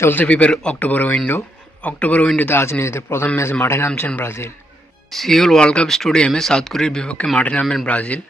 চলছে ফিফার অক্টোবর উইন্ডোতে আজ নিজেদের প্রথম ম্যাচে মাঠে নামছেন ব্রাজিল। সিওল ওয়ার্ল্ড কাপ স্টেডিয়ামে সাউথ কোরিয়ার বিপক্ষে মাঠে নামবেন ব্রাজিল।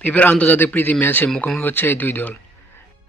ফিফার আন্তর্জাতিক প্রীতি ম্যাচে মুখোমুখি হচ্ছে এই দুই দল।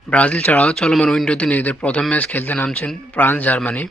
ব্রাজিল ছাড়াও চলমান উইন্ডোতে নিজেদের প্রথম ম্যাচ খেলতে নামছেন ফ্রান্স, জার্মানি।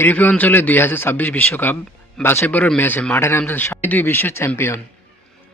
এরিফি অঞ্চলে 2026 বিশ্বকাপ বাছাই পর্বের ম্যাচে মাঠে নামছেন দুই বিশ্ব চ্যাম্পিয়ন।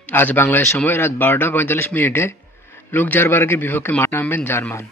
আজ বাংলাদেশ সময় রাত 12:45 লুক্সেমবার্গের বিপক্ষে মাঠে নামবেন জার্মান।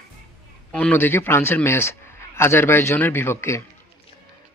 অন্যদিকে ফ্রান্সের ম্যাচ আজারবাইজানের বিপক্ষে।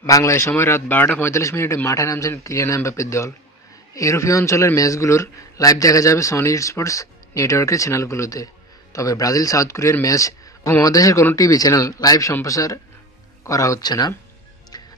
বাংলাদেশ সময় রাত 12:45 মাঠে নামছেন কিলিয়ান এমবাপ্পের দল। ইউরোপীয় অঞ্চলের ম্যাচগুলোর লাইভ দেখা যাবে সনি স্পোর্টস নেটওয়ার্কের চ্যানেলগুলোতে। তবে ব্রাজিল সাউথ কোরিয়ার ম্যাচ উপমহাদেশের কোনো টিভি চ্যানেল লাইভ সম্প্রচার করা হচ্ছে না,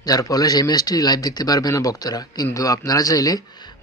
যার ফলে সেই ম্যাচটি লাইভ দেখতে পারবে না ভক্তরা। কিন্তু আপনারা চাইলে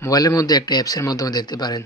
মোবাইলের মধ্যে একটা অ্যাপসের মাধ্যমে দেখতে পারেন।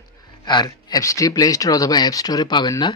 আর অ্যাপসটি প্লে স্টোর অথবা অ্যাপ স্টোরে পাবেন না।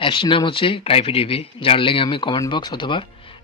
অ্যাপসটির নাম হচ্ছে ক্রাইফি টিভি, যার লিঙ্ক আমি কমেন্ট বক্স অথবা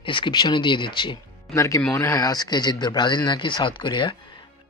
ডিসক্রিপশনে দিয়ে দিচ্ছি। আপনার কি মনে হয় আজকে জিতবে ব্রাজিল নাকি সাউথ কোরিয়া?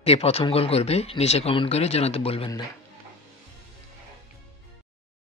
কে প্রথম গোল করবে নিচে কমেন্ট করে জানাতে বলবেন না।